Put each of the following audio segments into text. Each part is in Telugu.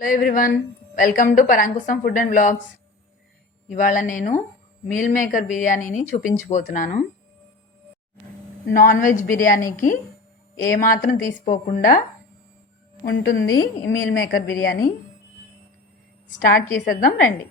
Hello everyone, welcome to Parankusham food and blogs. ఇవాళ నేను మీల్ మేకర్ బిర్యానీని చూపించబోతున్నాను. నాన్ వెజ్ బిర్యానీకి ఏమాత్రం తీసిపోకుండా ఉంటుంది ఈ మీల్ మేకర్ బిర్యానీ. స్టార్ట్ చేసేద్దాం రండి.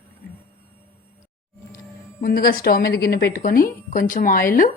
ముందుగా స్టవ్ మీద గిన్నె పెట్టుకొని కొంచెం ఆయిల్,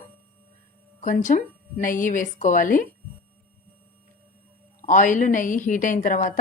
కొంచెం నెయ్యి వేసుకోవాలి. ఆయిల్ నెయ్యి హీట్ అయిన తర్వాత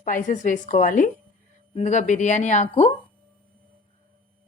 స్పైసెస్ వేసుకోవాలి. ముందుగా బిర్యానీ ఆకు,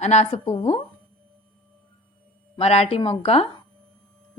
అనాస పువ్వు, మరాఠీ మొగ్గ,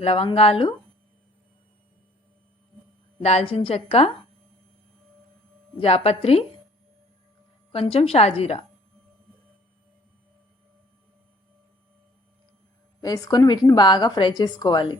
లవంగాలు, దాల్చిన చెక్క, జాపత్రి, కొంచెం షాజీరా వేసుకొని వీటిని బాగా ఫ్రై చేసుకోవాలి.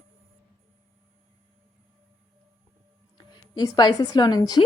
ఈ స్పైసెస్లో నుంచి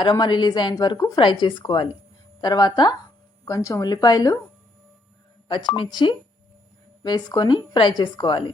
అరోమా రిలీజ్ అయ్యేంత వరకు ఫ్రై చేసుకోవాలి. తర్వాత కొంచెం ఉల్లిపాయలు, పచ్చిమిర్చి వేసుకొని ఫ్రై చేసుకోవాలి.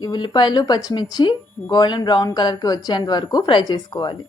ఈ ఉల్లిపాయలు, పచ్చిమిర్చి గోల్డెన్ బ్రౌన్ కలర్కి వచ్చేంత వరకు ఫ్రై చేసుకోవాలి.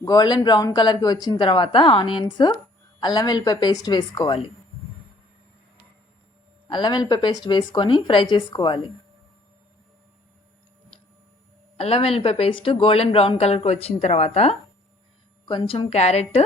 గోల్డెన్ బ్రౌన్ కలర్కి వచ్చిన తర్వాత ఆనియన్స్, అల్లం వెల్లిపాయ పేస్ట్ వేసుకోవాలి. అల్లం వెల్లిపాయ పేస్ట్ వేసుకొని ఫ్రై చేసుకోవాలి. అల్లం వెల్లిపాయ పేస్ట్ గోల్డెన్ బ్రౌన్ కలర్కి వచ్చిన తర్వాత కొంచెం క్యారెట్,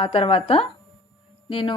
ఆ తర్వాత నేను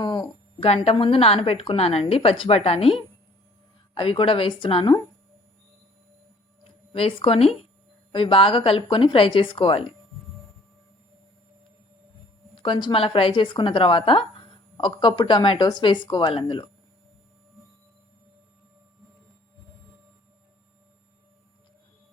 గంట ముందు నానబెట్టుకున్నానండి పచ్చి బఠానీ, అవి కూడా వేస్తున్నాను. వేసుకొని అవి బాగా కలుపుకొని ఫ్రై చేసుకోవాలి. కొంచెం అలా ఫ్రై చేసుకున్న తర్వాత 1 కప్పు టొమాటోస్ వేసుకోవాలి. అందులో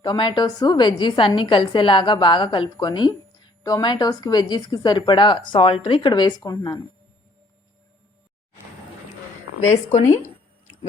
టొమాటోస్, వెజ్జీస్ అన్నీ కలిసేలాగా బాగా కలుపుకొని టొమాటోస్కి, వెజ్జీస్కి సరిపడా సాల్ట్ ఇక్కడ వేసుకుంటున్నాను. వేసుకొని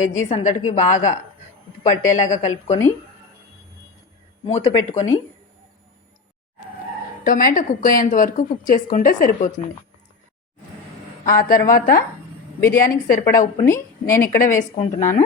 వెజ్జీస్ అంతటికి బాగా ఉప్పు పట్టేలాగా కలుపుకొని మూత పెట్టుకొని టొమాటో కుక్ అయ్యేంత వరకు కుక్ చేసుకుంటే సరిపోతుంది. ఆ తర్వాత బిర్యానీకి సరిపడా ఉప్పుని నేను ఇక్కడ వేసుకుంటున్నాను.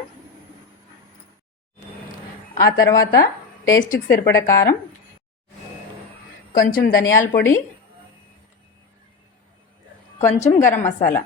ఆ తర్వాత టేస్ట్కి సరిపడా కారం, కొంచెం ధనియాల పొడి, కొంచెం గరం మసాలా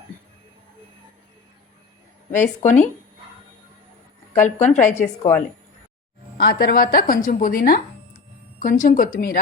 వేసుకొని కలుపుకొని ఫ్రై చేసుకోవాలి. ఆ తర్వాత కొంచెం పుదీనా, కొంచెం కొత్తిమీర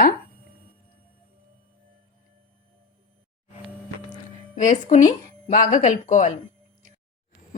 వేసుకుని బాగా కలుపుకోవాలి.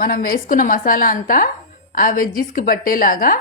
మనం వేసుకున్న మసాలా అంతా ఆ వెజ్జీస్కి పట్టేలాగా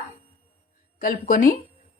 కలుపుకొని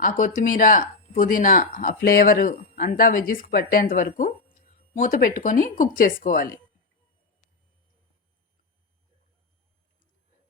ఆ కొత్తిమీర, పుదీనా ఆ ఫ్లేవరు అంతా వెజ్జీస్కి పట్టేంత వరకు మూత పెట్టుకొని కుక్ చేసుకోవాలి.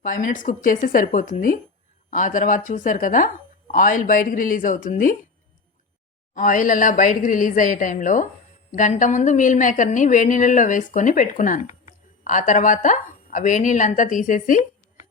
5 minutes కుక్ చేస్తే సరిపోతుంది. ఆ తర్వాత చూసారు కదా, ఆయిల్ బయటికి రిలీజ్ అవుతుంది. ఆయిల్ అలా బయటికి రిలీజ్ అయ్యే టైంలో గంట ముందు మీల్ మేకర్ని వేడి నీళ్ళల్లో వేసుకొని పెట్టుకున్నాను. ఆ తర్వాత ఆ వేడి నీళ్ళంతా తీసేసి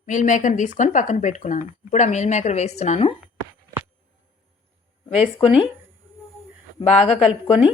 మీల్ మేకర్ని తీసుకొని పక్కన పెట్టుకున్నాను. ఇప్పుడు ఆ మీల్ మేకర్ వేస్తున్నాను. వేసుకొని బాగా కలుపుకొని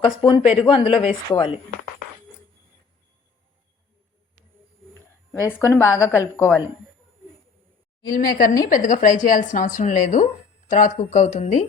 1 స్పూన్ పెరుగు అందులో వేసుకోవాలి. వేసుకొని బాగా కలుపుకోవాలి. మీల్ మేకర్ని పెద్దగా ఫ్రై చేయాల్సిన అవసరం లేదు, తర్వాత కుక్ అవుతుంది.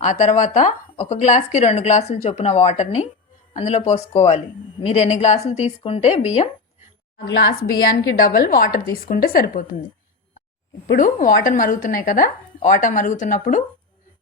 ఆ తర్వాత 1 గ్లాస్కి 2 గ్లాసులు చొప్పున వాటర్ని అందులో పోసుకోవాలి. మీరు ఎన్ని గ్లాసులు తీసుకుంటే బియ్యం, ఆ గ్లాస్ బియ్యానికి డబల్ వాటర్ తీసుకుంటే సరిపోతుంది. ఇప్పుడు వాటర్ మరుగుతున్నాయి కదా, వాటర్ మరుగుతున్నప్పుడు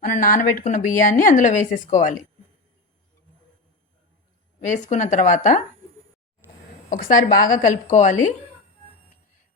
మనం నానబెట్టుకున్న బియ్యాన్ని అందులో వేసేసుకోవాలి. వేసుకున్న తర్వాత ఒకసారి బాగా కలుపుకోవాలి.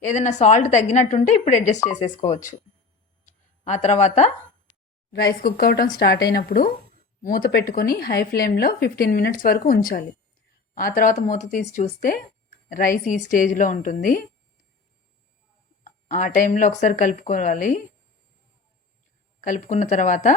ఏదైనా సాల్ట్ తగ్గినట్టుంటే ఇప్పుడు అడ్జస్ట్ చేసేసుకోవచ్చు. ఆ తర్వాత రైస్ కుక్ అవటం స్టార్ట్ అయినప్పుడు మూత పెట్టుకొని హై ఫ్లేమ్లో 15 minutes వరకు ఉంచాలి. ఆ తర్వాత మూత తీసి చూస్తే రైస్ ఈ స్టేజ్లో ఉంటుంది. ఆ టైంలో ఒకసారి కలుపుకోవాలి. కలుపుకున్న తర్వాత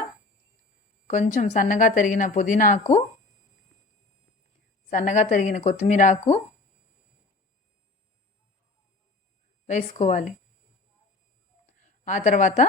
కొంచెం సన్నగా తరిగిన పుదీనాకు, సన్నగా తరిగిన కొత్తిమీర ఆకు వేసుకోవాలి. ఆ తర్వాత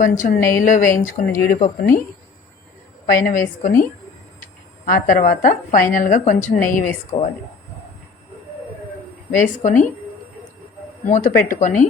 కొంచెం నెయ్యిలో వేయించుకున్న జీడిపప్పుని పైన వేసుకొని ఆ తర్వాత ఫైనల్గా కొంచెం నెయ్యి వేసుకోవాలి. వేసుకొని మూత పెట్టుకొని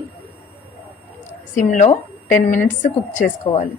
సిమ్లో 10 మినిట్స్ కుక్ చేసుకోవాలి.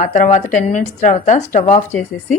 ఆ తర్వాత 10 మినిట్స్ తర్వాత స్టవ్ ఆఫ్ చేసేసి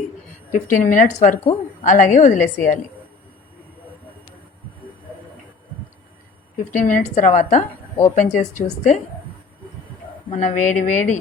15 మినిట్స్ వరకు అలాగే వదిలేసేయాలి. 15 మినిట్స్ తర్వాత ఓపెన్ చేసి చూస్తే మన వేడి వేడి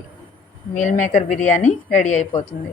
మీల్ మేకర్ బిర్యానీ రెడీ అయిపోతుంది.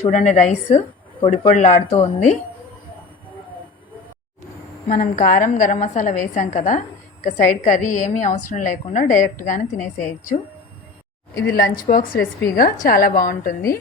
చూడండి, రైస్ పొడి పొడిలాడుతూ ఉంది. మనం కారం గరం మసాలా వేసాం కదా, ఇక సైడ్ కర్రీ ఏమీ అవసరం లేకుండా డైరెక్ట్గానే తినేసేయచ్చు. ఇది లంచ్ బాక్స్ రెసిపీగా చాలా బాగుంటుంది.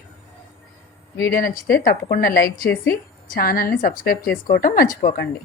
వీడియో నచ్చితే తప్పకుండా లైక్ చేసి ఛానల్ని సబ్స్క్రైబ్ చేసుకోవటం మర్చిపోకండి.